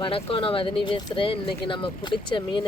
வணக்கம், நான் வதனி பேசுகிறேன். இன்றைக்கி நம்ம பிடிச்ச மீன்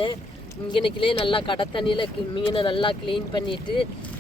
இங்கனைக்கிலே நல்லா கடை தண்ணியில் மீனை நல்லா க்ளீன் பண்ணிவிட்டு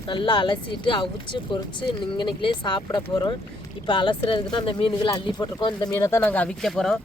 நல்லா அலசிட்டு அவிச்சு பொரித்து இங்கனைக்கிலே சாப்பிட போகிறோம். இப்போ அலசுறதுக்கு தான் அந்த மீன்களை அள்ளி போட்டிருக்கோம். இந்த மீனை தான் நாங்கள் அவிக்க போகிறோம்.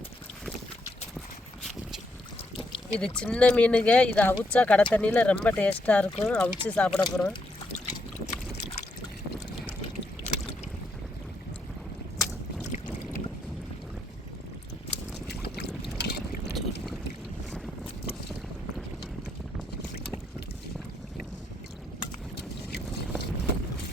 இது சின்ன மீனுங்க. இது அவிச்சா கடை தண்ணியில் ரொம்ப டேஸ்ட்டாக இருக்கும். அவிச்சு சாப்பிட போகிறோம்.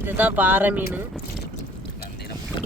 இதுதான் பாறை மீன்.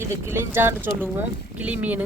இது கிளிஞ்சான்னு சொல்லுவோம், கிளி மீன்.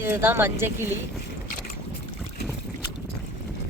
இதுதான் மஞ்சள் கிளி.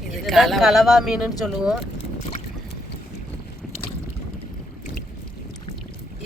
இதுதான் கலவா மீனுன்னு சொல்லுவோம்.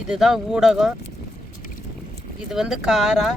இதுதான் ஊடகம். இது வந்து காரா.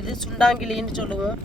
இது சுண்டாங்கிளின்னு சொல்லுவோம்.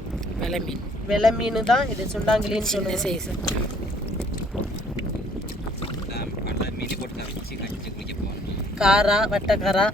வெலை மீன் தான் இது. சுண்டாங்கிளின்னு சொல்லுவோம். காரா, வட்டக்காரா.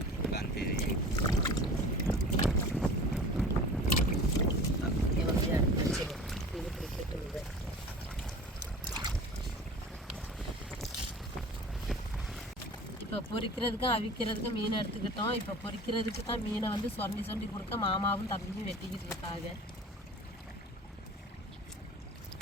இப்போ பொரிக்கிறதுக்கும் அவிக்கிறதுக்கும் மீன் எடுத்துக்கிட்டோம். இப்போ பொரிக்கிறதுக்கு தான் மீனை வந்து சொண்டி சொண்டி கொடுக்க மாமாவும் தம்பியும் வெட்டிக்கிட்டு இருக்காங்க.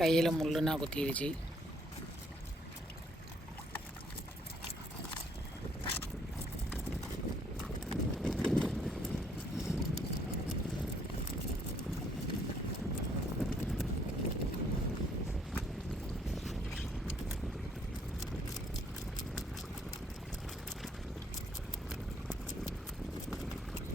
கையில் முள்ளுனா குத்திடுச்சு.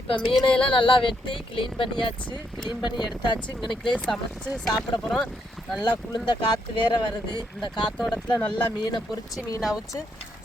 இப்போ மீனையெல்லாம் நல்லா வெட்டி க்ளீன் பண்ணியாச்சு. க்ளீன் பண்ணி எடுத்தாச்சு. இங்கனைக்கிலே சமைச்சு சாப்பிட போகிறோம். நல்லா குளிர்ந்த காற்று வேறு வருது. இந்த காற்றோடத்தில் நல்லா மீனை பொரித்து மீனை அவிச்சு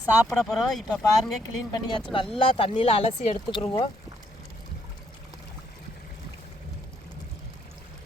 சாப்பிட போகிறோம். இப்போ பாருங்கள், க்ளீன் பண்ணியாச்சு. நல்லா தண்ணியில் அலசி எடுத்துக்கிடுவோம்.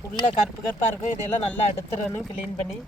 உள்ளே கருப்பு கருப்பாக இருக்கும். இதெல்லாம் நல்லா எடுத்துடணும் க்ளீன் பண்ணி.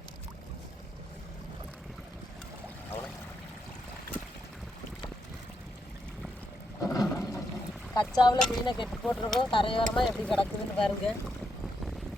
கச்சாவில் மீனை கெட்டு போட்டிருக்கோம். கரையோரமாக எப்படி கிடக்குதுன்னு பாருங்க.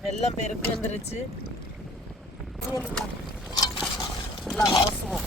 வெள்ளம் பெருக்கு வந்துருச்சு. நல்லா அவசுவோம்.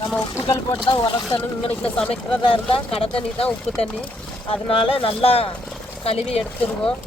நம்ம உப்புக்கள் போட்டு தான் உரத்தணும். இங்கனைக்கு சமைக்கிறதா இருந்தால் கடை தண்ணி தான் உப்பு தண்ணி. அதனால நல்லா கழுவி எடுத்துருவோம்.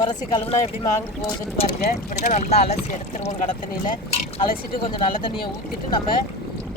உரசி கழுவுனா எப்படி மாங்கு போகுதுன்னு பாருங்கள். இப்படி தான் நல்லா அலசி எடுத்துருவோம். கடை தண்ணியில் அலசிட்டு கொஞ்சம் நல்ல தண்ணியை ஊற்றிட்டு நம்ம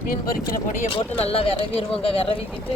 மீன் பொரிக்கிற பொடியை போட்டு நல்லா விரவிடுவோங்க. விரவிக்கிட்டு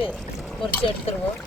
பொரித்து எடுத்துருவோம்.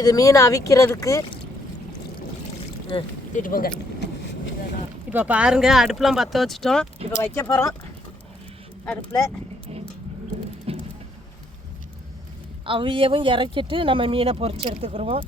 இது மீன் அவிக்கிறதுக்கு வீட்டு போங்க. இப்போ பாருங்கள், அடுப்பெலாம் பற்ற வச்சுட்டோம். இப்போ வைக்க போகிறோம். அடுப்பில் அவியவும் இறக்கிட்டு நம்ம மீனை பொரிச்சு எடுத்துக்கிடுவோம்.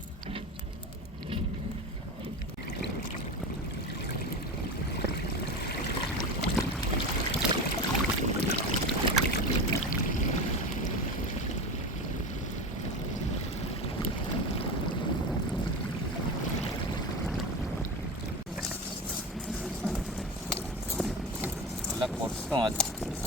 நல்லா கொட்டும்.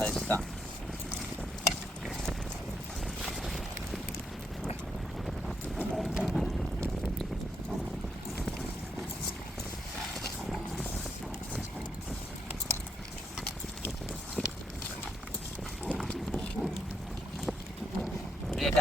அதுதான்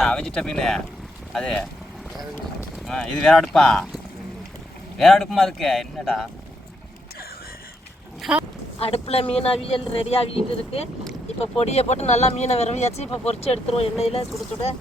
அவிச்சிட்ட மீன் அது. இது வேற அடுப்பா? வேற அடுப்புமா இருக்கு. என்னடா அடுப்பில் மீன் அவியல் ரெடியாகிட்டு இருக்குது. இப்போ பொடியை போட்டு நல்லா மீனை விரவியாச்சு. இப்போ பொரிச்சு எடுத்துருவோம் எண்ணெயில் சுட சுட.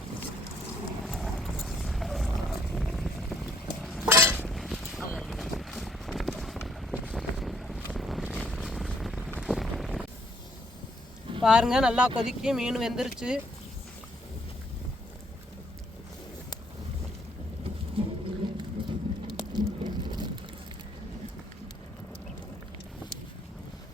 பாருங்க நல்லா கொதிக்கி மீன் வெந்துருச்சு.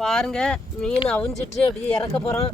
பாருங்க மீன் அவிஞ்சிட்டு அப்படியே இறக்க போகிறோம்.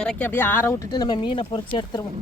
இறக்கி அப்படியே ஆற விட்டுட்டு நம்ம மீனை பொரிச்சு எடுத்துருவோம்.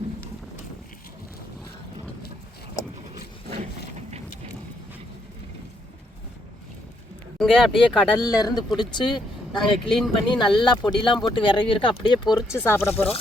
இங்கே அப்படியே கடல்ல இருந்து பிடிச்சி நாங்கள் க்ளீன் பண்ணி நல்லா பொடியெலாம் போட்டு விரவி இருக்கோம். அப்படியே பொரிச்சு சாப்பிட போகிறோம்.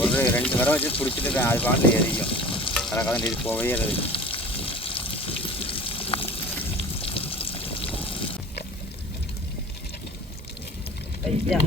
ஒரு 2 வரை வச்சு பிடிச்சிட்டு அது பாட்டில் எரியும். கலக்காலம் இது போவேறது. ஐயா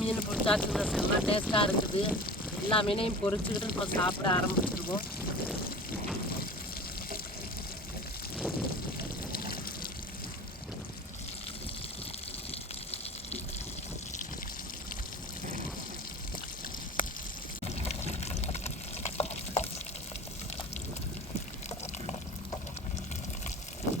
மீன் பொரிச்சாச்சுங்க. செம்ம டேஸ்ட்டாக இருக்குது. எல்லா மீனையும் பொரிச்சுக்கிட்டு இப்போ சாப்பிட ஆரம்பிச்சிருவோம்.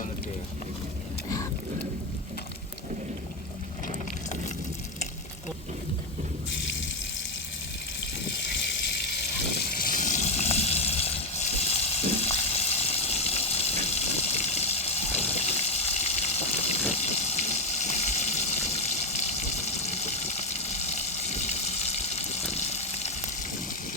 வந்துட்டு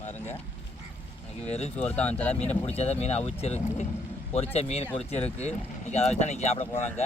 பாருங்க. எனக்கு வெறும் சோறு தான் வந்துடல. மீனை பிடிச்சதை மீன் அவிச்சிருக்கு, பொரிச்ச மீன் பொரிச்சிருக்கு. இன்றைக்கி அதை வச்சு தான் இன்றைக்கி சாப்பிட போகிறாங்க.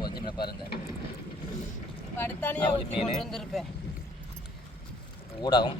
பொரிச்ச மீனை பாருங்கள். மீன் ஊடகம்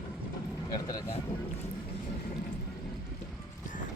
எடுத்துருக்கேன்.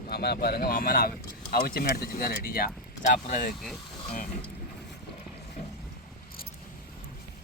மாமா பாருங்கள். மாமா அவிச்ச மீன் எடுத்து வச்சுருக்கேன் ரெடியாக சாப்பிட்றதுக்கு.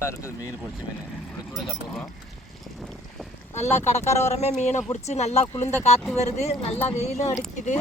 இருக்குது மீன் பொரிச்ச மீன் கூட சாப்பிட்றோம். நல்லா கடற்கரை ஓரமே மீனை பிடிச்சி நல்லா குளிர்ந்த காற்று வருது. நல்லா வெயிலும் அடிக்குது.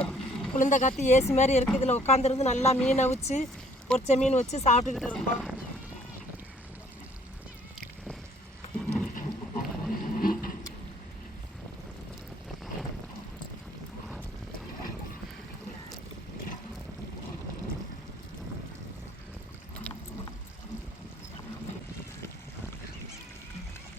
குளிர்ந்த காற்று ஏசி மாதிரி இருக்குது. இதில் உட்காந்துருந்து நல்லா மீனை வச்சு பொரிச்ச மீன் வச்சு சாப்பிட்டுக்கிட்டு இருக்கோம்.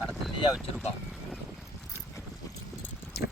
கடத்தண்ணியாக வச்சுருக்கோம்.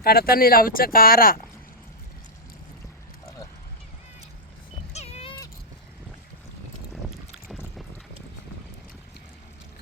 கடத்தண்ணியில் அவிச்ச காரா.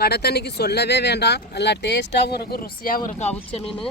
கடத்தண்ணிக்கு சொல்லவே வேண்டாம். நல்லா டேஸ்ட்டாகவும் இருக்கும், ருசியாகவும் இருக்கும் அவிச்ச மீன்.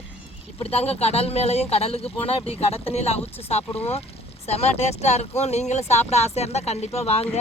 இப்படி தாங்க கடல் மேலேயும் கடலுக்கு போனால் இப்படி கடத்தண்ணியில் அவிச்சு சாப்பிடுவோம். செம டேஸ்ட்டாக இருக்கும். நீங்களும் சாப்பிட ஆசையாக இருந்தால் கண்டிப்பாக வாங்க,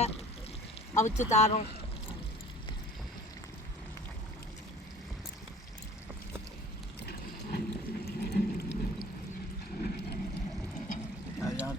அவிச்சு தாரோம்.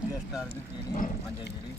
டேஸ்ட்டாக இருக்குது. கிளி மஞ்சள் கிளி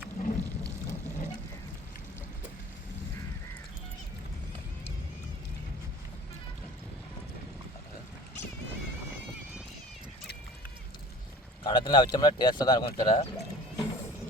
கடத்தில் வச்சோம்னா டேஸ்ட்டாக தான் இருக்கும். தெரியல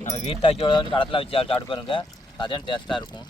நம்ம வீட்டில் வைக்கிறத வந்து கடத்தில் வச்சு சாப்பிட்டு பாருங்க, அதே டேஸ்ட்டாக இருக்கும்.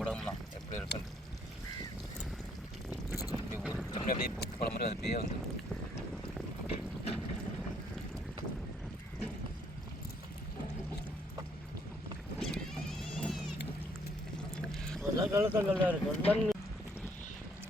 ஊடகம் தான் எப்படி இருக்குன்னு அப்படியே போகிற மாதிரி அது அப்படியே வந்து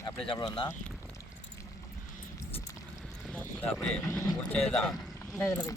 அப்படியே சாப்பிடுவோம்னா அப்படியே பிடிச்சது தான். இந்த இதில் வை.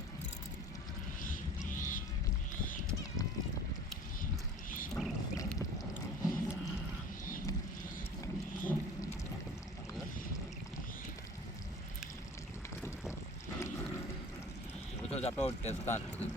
சாப்பிட்டா ஒரு டேஸ்ட் தான் இருக்குது.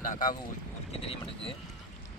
இந்த அக்காவுக்கு உரிக்க தெரிய மாட்டேங்குது,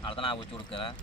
அதை தான் நான் ஊற்றி கொடுக்குறேன்.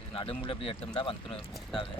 இது நடுமுள்ள எப்படி எடுத்தோம்னா வந்துடும், கூப்பிட்டாவே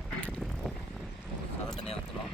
அதை தனியாக வந்துடும்.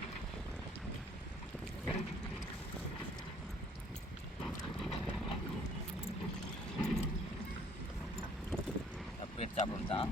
அப்படி எடுத்து சாப்பிடணும் தான்.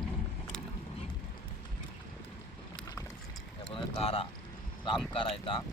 எப்போ வந்து காரா ராம் காரா இதுதான்.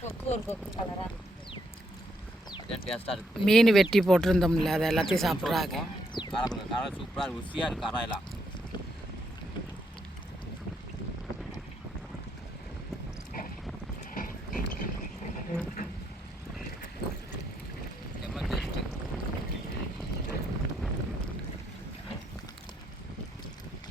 கொக்கு ஒரு கொக்கு கலராக அதே டேஸ்ட்டாக இருக்குது. மீன் வெட்டி போட்டிருந்தோம்ல அதை எல்லாத்தையும் சாப்பிட்றாங்க. காரம் காரம் சூப்பராக ருசியாக இருக்குது காராயெல்லாம்.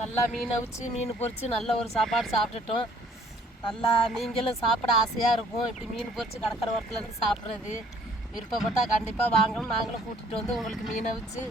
நல்லா மீன் அவிச்சு மீன் பொரித்து நல்ல ஒரு சாப்பாடு சாப்பிட்டுட்டோம். நல்லா நீங்களும் சாப்பிட ஆசையாக இருக்கும் இப்படி மீன் பொரித்து கடற்கரை ஓரத்துலேருந்து சாப்பிட்றது. விருப்பப்பட்டால் கண்டிப்பாக வாங்கணும், நாங்களும் கூட்டிகிட்டு வந்து உங்களுக்கு மீன் அவிச்சு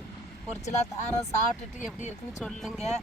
பொரிச்சுலாம் தாரம் சாப்பிட்டுட்டு எப்படி இருக்குன்னு சொல்லுங்கள்.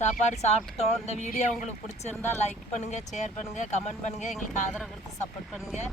சாப்பாடு சாப்பிட்டோம். இந்த வீடியோ உங்களுக்கு பிடிச்சிருந்தா லைக் பண்ணுங்கள், ஷேர் பண்ணுங்கள், கமெண்ட் பண்ணுங்கள், எங்களுக்கு ஆதரவு கொடுத்து சப்போர்ட் பண்ணுங்கள்.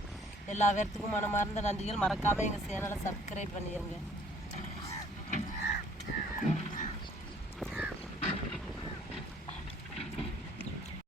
எல்லா பேர்த்துக்கும் மனமார்ந்த நன்றிகள். மறக்காமல் எங்கள் சேனலை சப்ஸ்கிரைப் பண்ணிடுங்க.